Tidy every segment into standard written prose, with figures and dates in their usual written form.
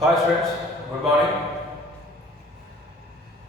Hi students, good morning.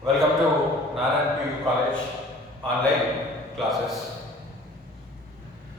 Welcome to Narayan PU College online classes.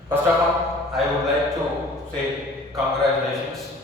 First of all, I would like to say congratulations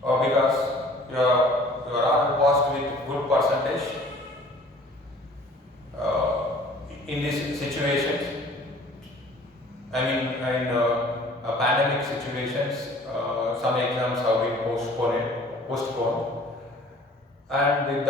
because you are all passed with good percentage in this situation. I mean, in pandemic situations, some exams have been postponed. And with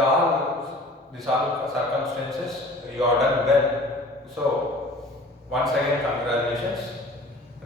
these all circumstances, you are done well. So, once again, congratulations.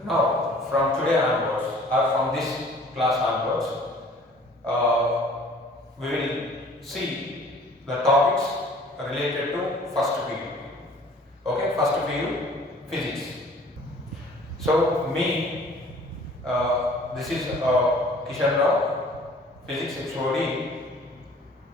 Now, from today onwards, or from this class onwards, we will see the topics related to first PU. Okay, first PU physics. So, this is Kishan Rao, physics HOD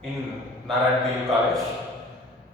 in Narayan PU College.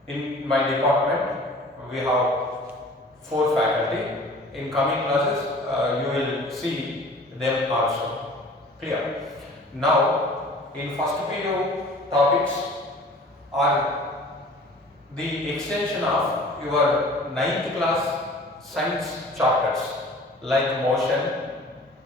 In my department, we have 4 faculty. In coming classes, you will see them also. Clear? Now, in first PU topics are the extension of your 9th class science chapters like motion,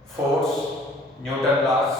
force, Newton laws,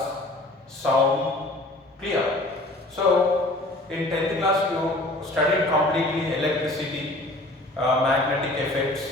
sound. Clear? So, in 10th class you studied completely electricity, magnetic effects,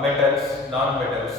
metals, non-metals.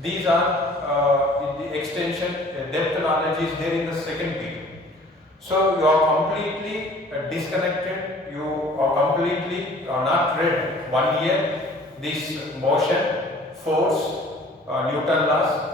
These are the extension, depth knowledge is there in the second PU. So, you are completely disconnected, you are completely not read 1 year this motion, force, Newton laws,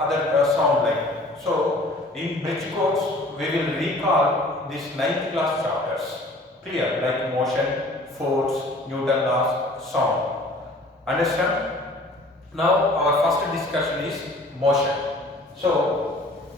other sound like. So, in bridge course, we will recall these 9th class chapters. Clear? Like motion, force, Newton laws, sound. Understand? Now, our first discussion is motion. So,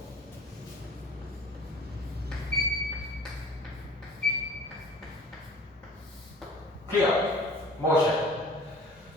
clear? Motion.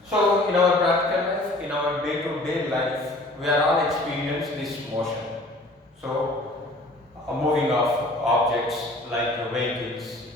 So, in our practical life, in our day-to-day life, we are all experience this motion. So, moving of objects like vehicles,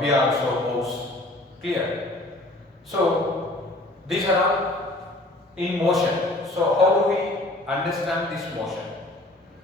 we also move. Clear? So, these are all in motion. So, how do we understand this motion?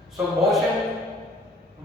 So, motion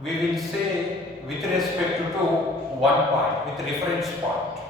we will say with respect to one point, with reference point.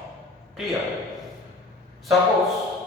Clear? Suppose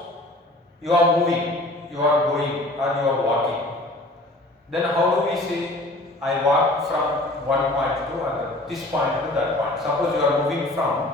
you are moving, you are going, or you are walking. Then how do we say I walk from one point to another, this point to that point? Suppose you are moving from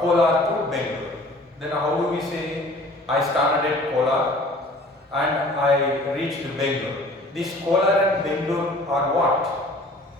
Kolar to Bangalore. Then how do we say I started at Kolar and I reached Bangalore? This Kolar and Bangalore are what?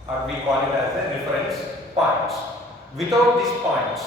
Or we call it as a reference points. Without these points,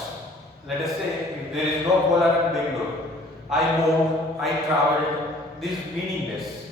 let us say if there is no Kolar and Bangalore, I moved, I travelled, this is meaningless.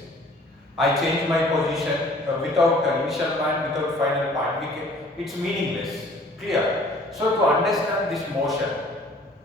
I change my position without initial point, without final point. It's meaningless. Clear? So to understand this motion,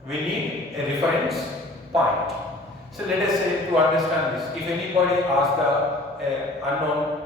we need a reference point. So let us say to understand this, if anybody asks the unknown,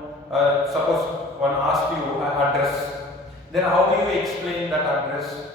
suppose one asks you an address, then how do you explain that address?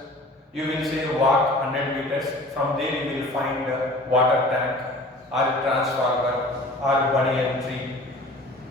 You will say walk 100 meters, from there you will find a water tank or a transformer or banyan tree.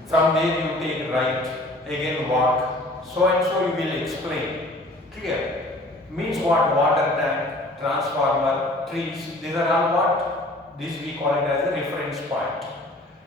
From there you take right, again walk, so and so you will explain. Clear? Means what? Water tank, transformer, trees, these are all what? This we call it as a reference point.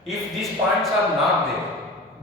If these points are not there,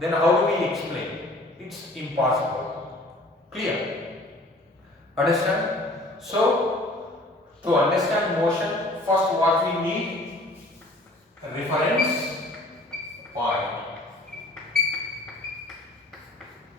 then how do we explain? It's impossible. Clear? Understand? So, to understand motion, first what we need? Reference point.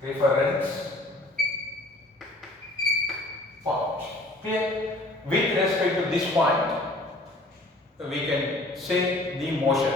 Reference point. Clear? With respect to this point, we can say the motion.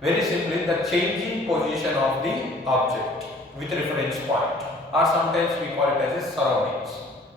Very simply, the changing position of the object with reference point, or sometimes we call it as a surroundings.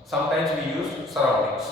Sometimes we use surroundings.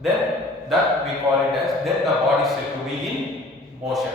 Then that we call it as, then the body is said to be in motion.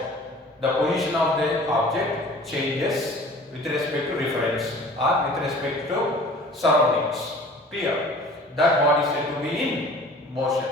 The position of the object changes with respect to reference or with respect to surroundings. Clear? That body is said to be in motion.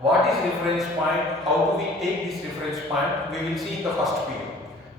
What is reference point? How do we take this reference point? We will see in the first period.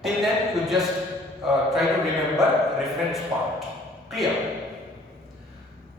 Till then, you just try to remember reference point. Clear?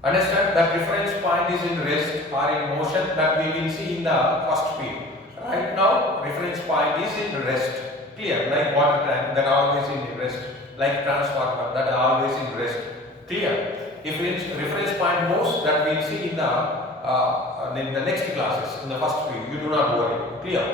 Understand that reference point is in rest or in motion, that we will see in the first period. Right now, reference point is in rest. Clear? Like water tank that are always in rest. Like transformer that are always in rest. Clear? If reference point moves, that we will see in the next classes, in the first period. You do not worry. Clear?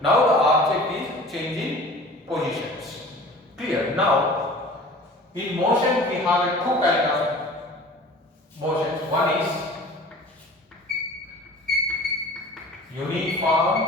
Now the object is changing positions. Clear? Now, in motion we have two kind of motions. One is uniform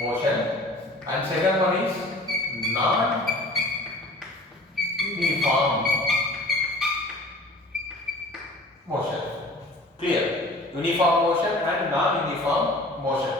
motion and second one is non-uniform motion. Clear? Uniform motion and non-uniform motion.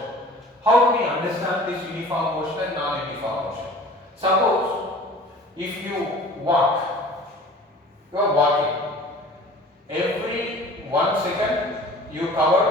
How do we understand this uniform motion and non-uniform motion? Suppose if you walk, you are walking. Every 1 second you cover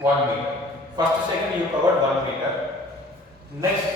1 meter. First second you covered 1 meter. Next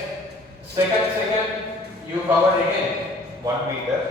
second you covered again 1 meter.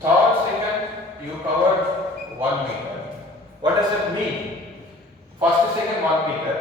Third second you covered 1 meter. What does it mean? First second 1 meter.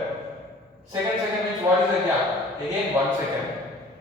Second means what is the gap? Again 1 second.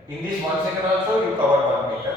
In this 1 second also you covered 1 meter.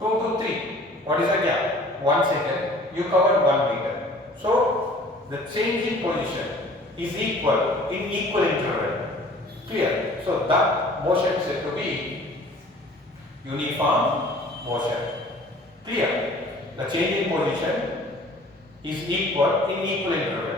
2 to 3. What is the gap? 1 second. You covered 1 meter. So the change in position is equal in equal interval. Clear? So that motion is said to be uniform motion. Clear? The change in position is equal in equal interval,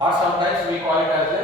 or sometimes we call it as a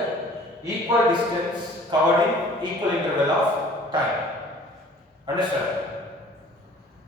equal distance covered in equal interval of time. Understand?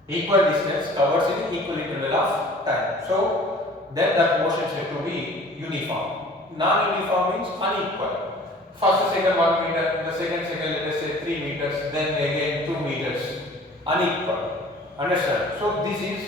Equal distance covers in equal interval of time. So then that motion is said to be uniform. Non-uniform means unequal. First second 1 meter, the second let us say 3 meters, then again 2 meters. Unequal. Understand? So this is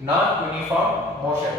non-uniform motion.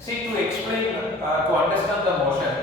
See, to explain, to understand the motion,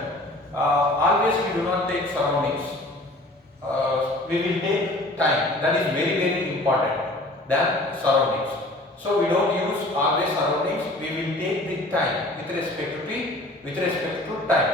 always we do not take surroundings. We will take time. That is very important than surroundings. So we don't use always surroundings. We will take the time with respect to time.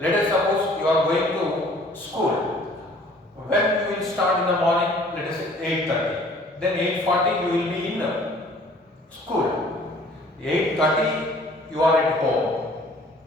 Let us suppose you are going to school. When you will start in the morning, let us say 8:30. Then 8:40 you will be in school. 8:30 you are at home.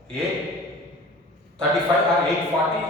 8:35 or 8:40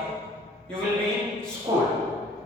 you will be in school.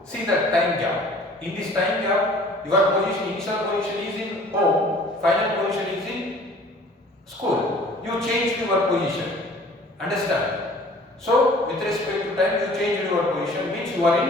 See the time gap. In this time gap, your position, initial position is in home, final position is in school. You change your position. Understand? So with respect to time, you change your position, means you are in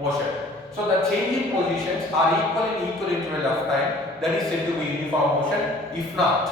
motion. So the change in positions are equal in equal interval of time. That is said to be uniform motion. If not,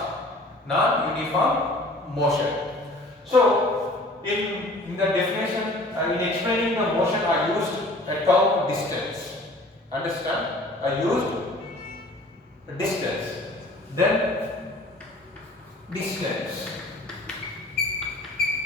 non-uniform motion. So in the definition, in explaining the motion, I used a term distance. Understand? I used distance. Then distance.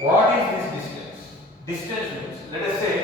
What is this distance? Distance means, let us say,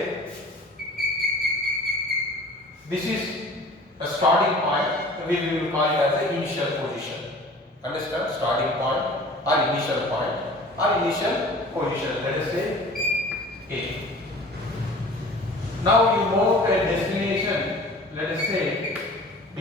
this is a starting point. We will call it as the initial position. Understand? Starting point or initial point or initial position. Let us say A. Now you move to a destination. Let us say B.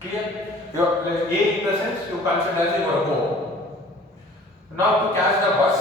Clear? Your A in the sense you consider as your home. Now to catch the bus,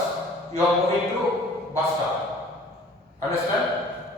you are moving to bus stop. Understand?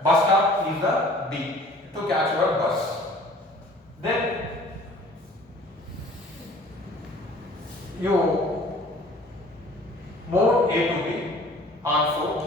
Bus stop is the B to catch your bus. Then you move A to B on foot.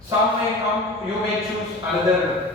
Some may come, you may choose another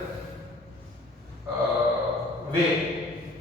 way,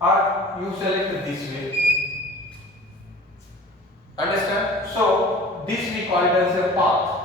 or you select this way. Understand? So this we call it as a path.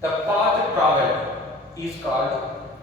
The path traveled is called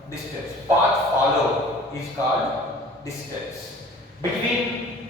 distance. Path followed is called distance. Between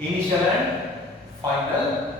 initial and final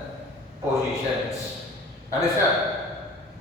positions. Understand?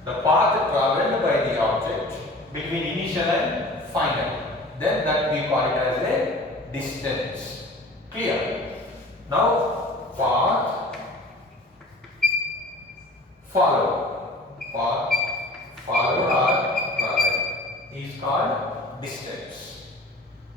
The path traveled by the object between initial and final. Then that we call it as a distance. Clear? Now path followed. Path followed or traveled is called distance.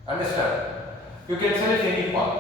Understand? You can select any path.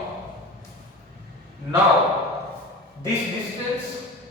Now this distance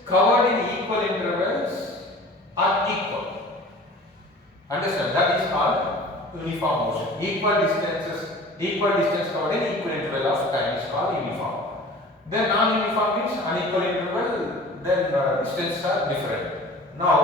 covered in equal intervals are equal. Understand? That is called uniform motion. Equal distance covered in equal interval of time is called uniform. Then non-uniform means unequal interval, then distances are different. Now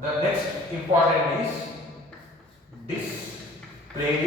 the next important is displacement.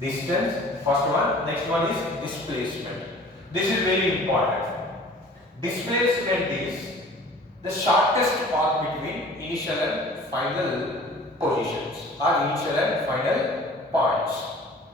Distance, first one. Next one is displacement. This is very important. Displacement is the shortest path between initial and final positions or initial and final points.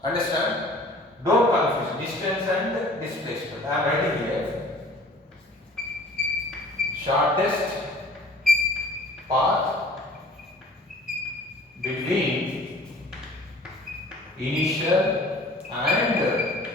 Understand? Don't confuse distance and displacement. I am writing here. Shortest path between initial and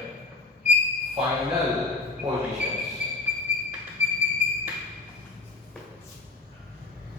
final positions.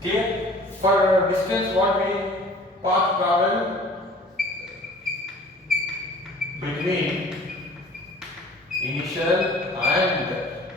Clear? For distance, what we path travel between initial and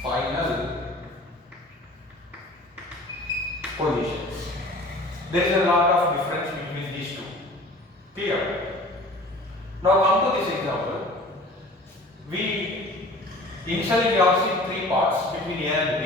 final positions. There is a lot of difference between these two. Clear? Now come to this example. We initially we have seen three paths between A and B.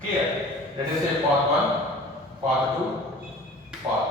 Clear? Let us say path 1, path 2, path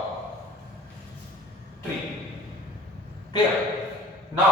3. Clear? Now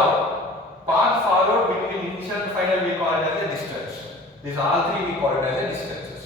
path followed between initial and final we call it as a distance. These all three we call it as a distances.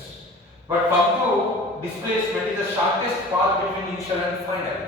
But come to displacement is the shortest path between initial and final.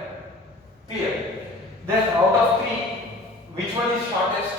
Clear? Then out of three, which one is shortest?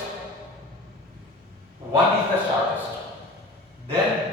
One is the shortest. Then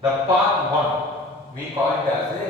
the path 1, we call it as a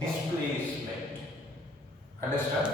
displacement. Understand?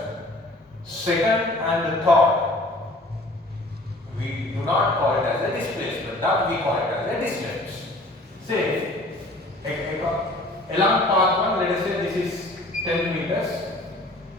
Second and the third, we do not call it as a displacement. That we call it as a distance. Say, along path 1, let us say this is 10 meters.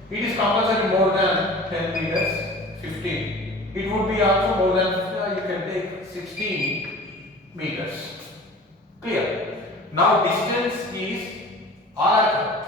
It is compulsory more than 10 meters, 15. It would be also more than 15, you can take 16 meters. Clear? Now distance is R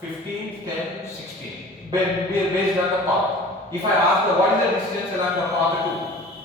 15, 10, 16 based on the path. If I ask what is the distance along the path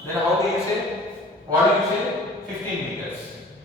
2, then how do you say? What do you say? 15 meters.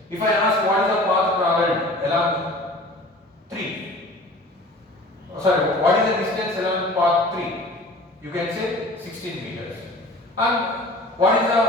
If I ask what is the path traveled along 3, sorry, what is the distance along path 3? You can say 16 meters. And what is the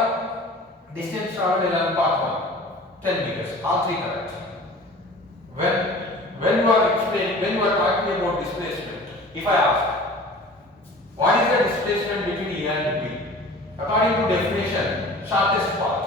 distance traveled along path 1? 10 meters. All three correct. When you are talking about displacement, if I ask what is the displacement between A and B? According to definition, shortest path.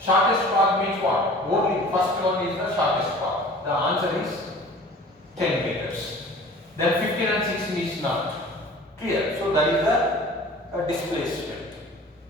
Shortest path means what? Only first one is the shortest path. The answer is 10 meters. Then 15 and 16 is not. Clear? So that is the displacement.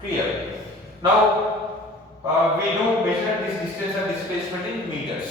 Clear? Now we do measure this distance and displacement in meters.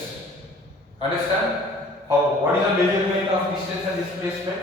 Understand? What is the measurement of distance and displacement?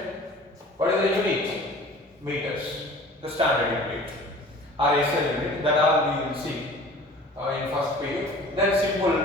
What is the unit? Meters. The standard unit or SI unit. That all we will see in first period. Then simple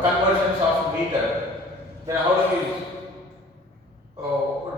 conversions of meter. Then how do we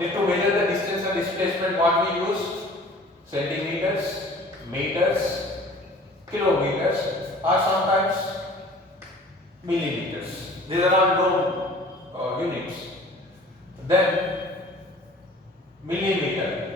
to measure the distance and displacement, what we use? Centimeters, meters, kilometers, or sometimes millimeters. These are all known units. Then millimeter.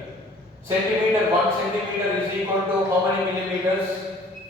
Centimeter, 1 centimeter is equal to how many millimeters?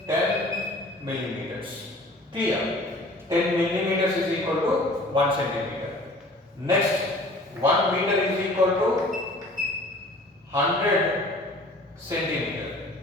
10 millimeters. Clear? 10 millimeters is equal to 1 centimeter. Next, 1 meter is equal to 100 centimeter.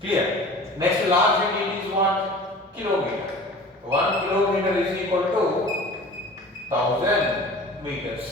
Clear? Next large unit is what? Kilometer. 1 kilometer is equal to 1000 meters.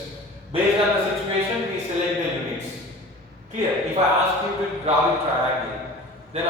Based on the situation, we select the units. Clear? If I ask you to draw a triangle, then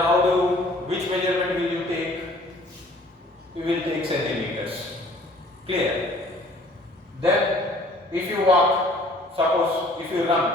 which measurement will you take? You will take centimeters. Clear? Then, if you walk, suppose if you run,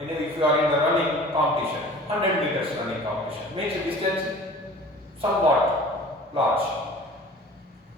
if you are in the running competition, 100 meters running competition, means the distance somewhat large.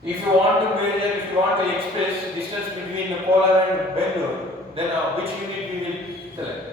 If you want to measure, if you want to express distance between the Kolar and Bangalore, then which unit we will select?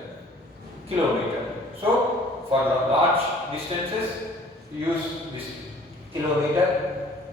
Kilometer. So, for the large distances, use this kilometer,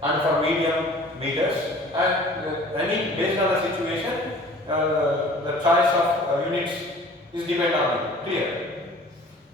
and for medium, meters, and based on the situation, the choice of units is depend on you. Clear?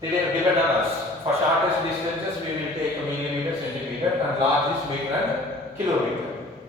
They depend on us. For shortest distances, we will take a millimeter, centimeter, and large is meter and kilometer.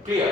Clear?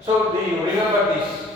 So, remember this.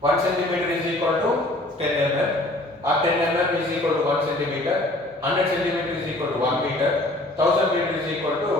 1 centimeter is equal to 10 mm, or 10 mm is equal to 1 centimeter, 100 centimeter is equal to 1 meter, 1000 meter is equal to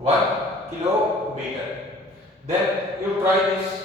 1 kilometer. Then you try this.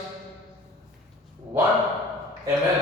1 mm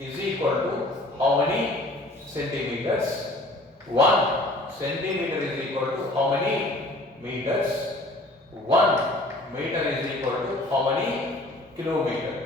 is equal to how many centimeters? 1 centimeter is equal to how many meters? 1 meter is equal to how many kilometers?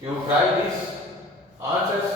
You try this. Answers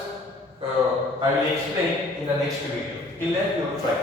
I will explain in the next video. Till then you try.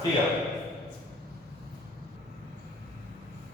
Clear?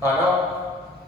Now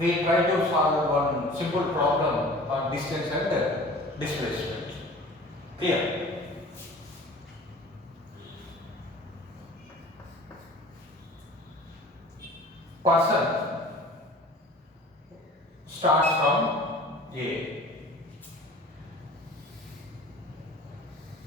we try to solve one simple problem on distance and displacement. Clear? Person starts from A.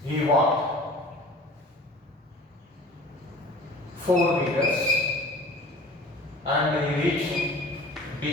He walked 4 meters and he reached B.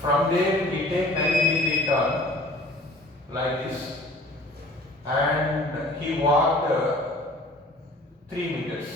From there he take 90-degree turn like this and he walked 3 meters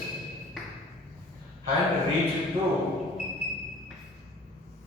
and reached to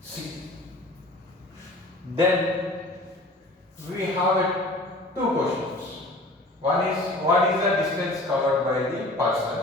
C. Then we have two questions. One is what is the distance covered by the person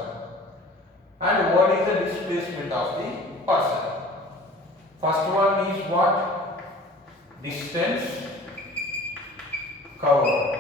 and what is the displacement of the person. First one is what? Distance covered.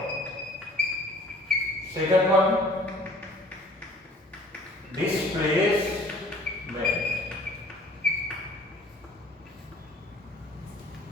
Second one, displacement.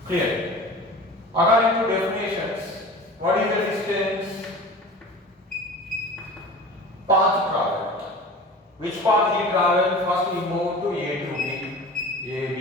Clear? According to definitions, what is the distance? Path traveled. Which path he traveled? First he moved to A to B, A, B.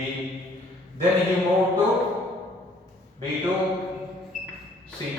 Then he moved to B to C.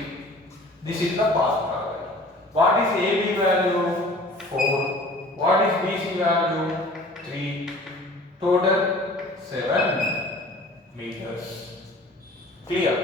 This is the path traveled. What is AB value? 4. What is BC value? 3. Total 7 meters. Clear?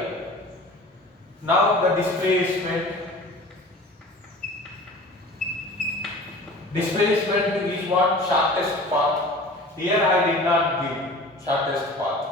Now the displacement. Displacement is what? Shortest path. Here I did not give shortest path.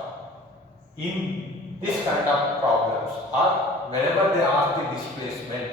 In this kind of problems or whenever they ask the displacement,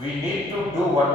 we need to do one.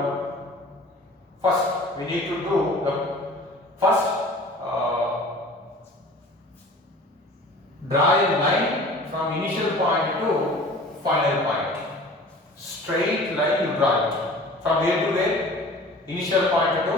First, we need to do the first draw a line from initial point to final point. Straight line you draw it from where to where? Initial point to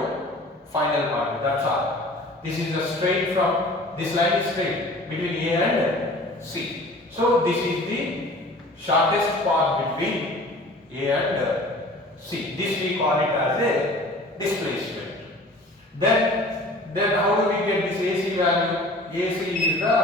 final point. That's all. This is the straight from this line is straight between A and C. So this is the shortest path between A and C. This we call it as a displacement. Then how do we get this AC value? AC is the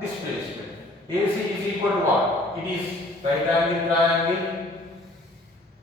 displacement. AC is equal to what? It is right angle triangle.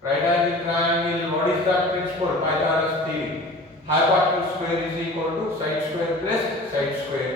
Right angle triangle, what is that principle? Pythagoras theory. Hypotenuse square is equal to side square plus side square.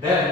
Then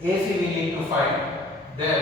AC we need to find. Then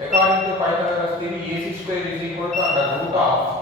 according to Pythagoras theory, AC square is equal to under root of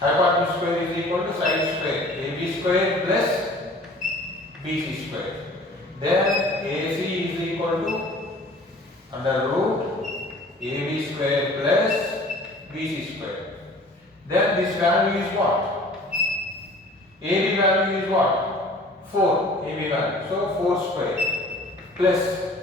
Hypotenuse square is equal to side square. AB square plus BC square. Then AC is equal to under root AB square plus BC square. Then this value is what? AB value is what? 4 AB value. So 4 square plus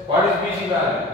what is BC value?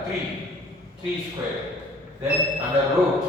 3 square. Then under root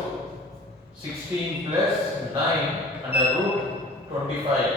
16 plus 9 under root 25.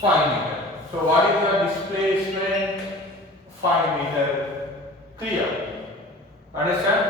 5 meter. So what is your displacement? 5 meter. Clear? Understand?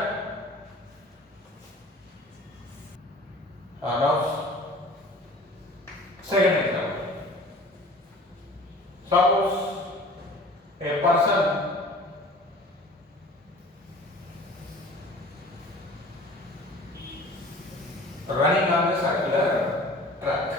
Now second example. Suppose a person running on the circular track.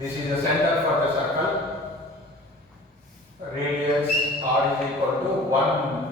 This is the center for the circle. Radius r is equal to 1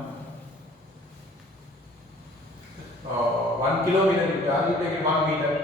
kilometer. You take it 1 meter.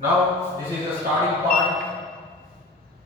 Now this is the starting point,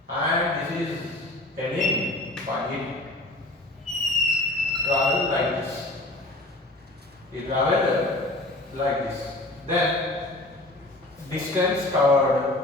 and this is ending point. It travel like this. It travel like this. Then distance covered.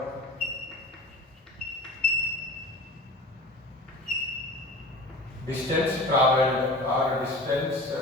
Distance traveled or distance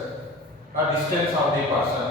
of the person.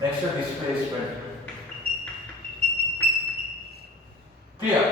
Next displacement. Clear?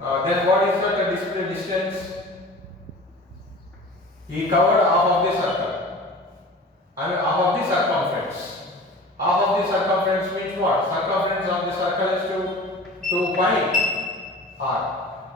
Then what is that display distance? He covered half of the circle. I mean half of the circumference. Half of the circumference means what? Circumference of the circle is 2 pi r.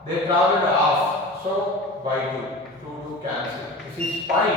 They traveled half, so by 2. 2 cancel. This is pi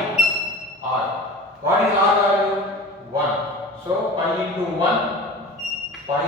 r. What is r value? 1. So pi into 1, pi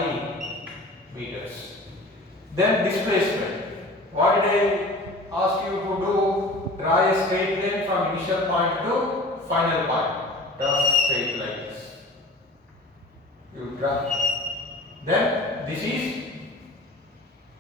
meters. Then displacement. What did I ask you to do? Draw a straight line from initial point to final point. Draw straight like this. You draw. Then this is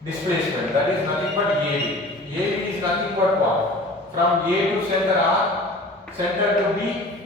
displacement. That is nothing but AB. AB is nothing but what? From A to center R, center to B,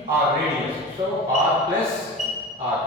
R radius. So R plus R.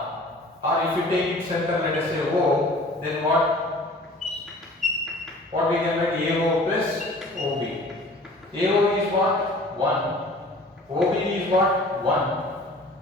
Or if you take it center, let us say O, then what we can write? AO plus OB. AO is what? 1. OB is what? 1.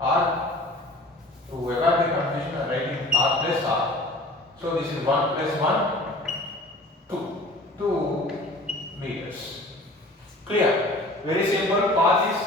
R. To avoid the confusion, I am writing R plus R. So this is 1 plus 1, 2 meters. Clear? Very simple. Path is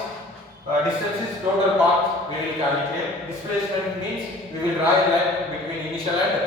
distance is total path we will calculate. Displacement means we will draw a line between initial and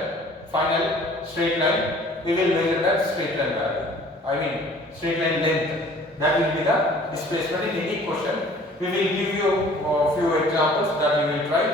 final straight line. We will measure that straight line value. I mean straight line length. That will be the displacement in any question. We will give you a few examples that you will try.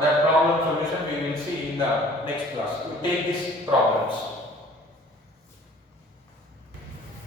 That problem solution we will see in the next class. We take these problems.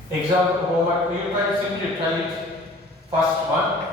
Example homework. You try simply try it. First one.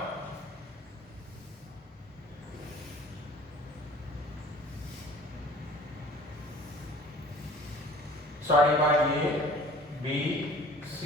Starting point A, B, C,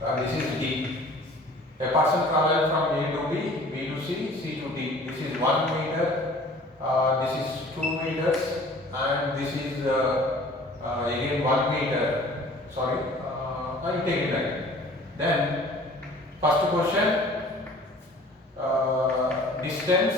this is D. A person travels from A to B, B to C, C to D. This is 1 meter, this is 2 meters, and this is again 1 meter. Sorry, I take it right. Then, first question, distance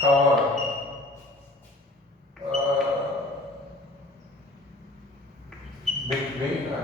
covered.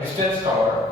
Distance covered.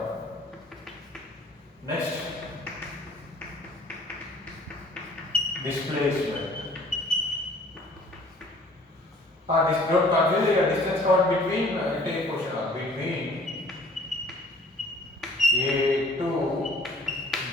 Next, displacement. This don't confuse the distance covered between. Take question between A to D,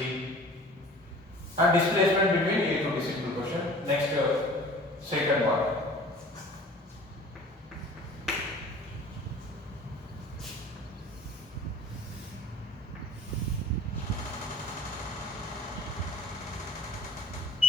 and displacement between A to D. Simple question. Next, second one.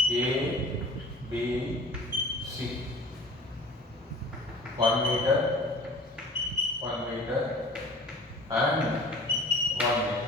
A, B, C. 1 meter, 1 meter and 1 meter.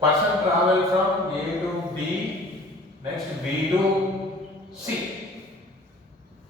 Person travel from A to B, next B to C.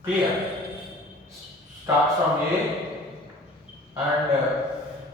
Clear? Starts from A and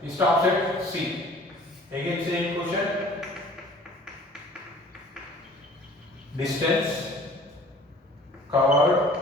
he stops at C. Again same question. Distance covered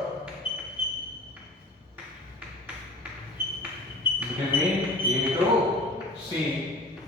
between A to C.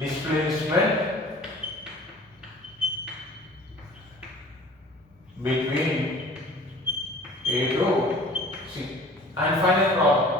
Displacement between A to C. And final problem.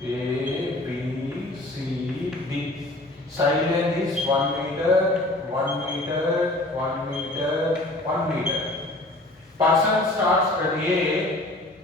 A, B, C, D. Side length is 1 meter, 1 meter, 1 meter, 1 meter. Person starts at A,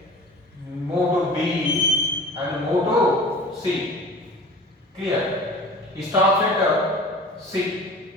move to B and move to C. Clear? He stops at C.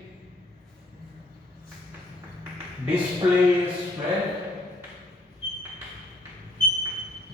Displacement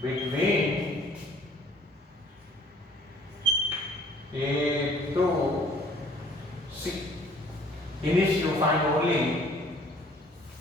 between A to C. In this you find only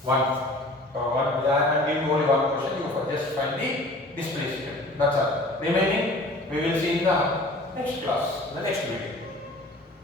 one. I have given only one question. You just find the displacement. That's all. Remaining we will see in the next class, the next video.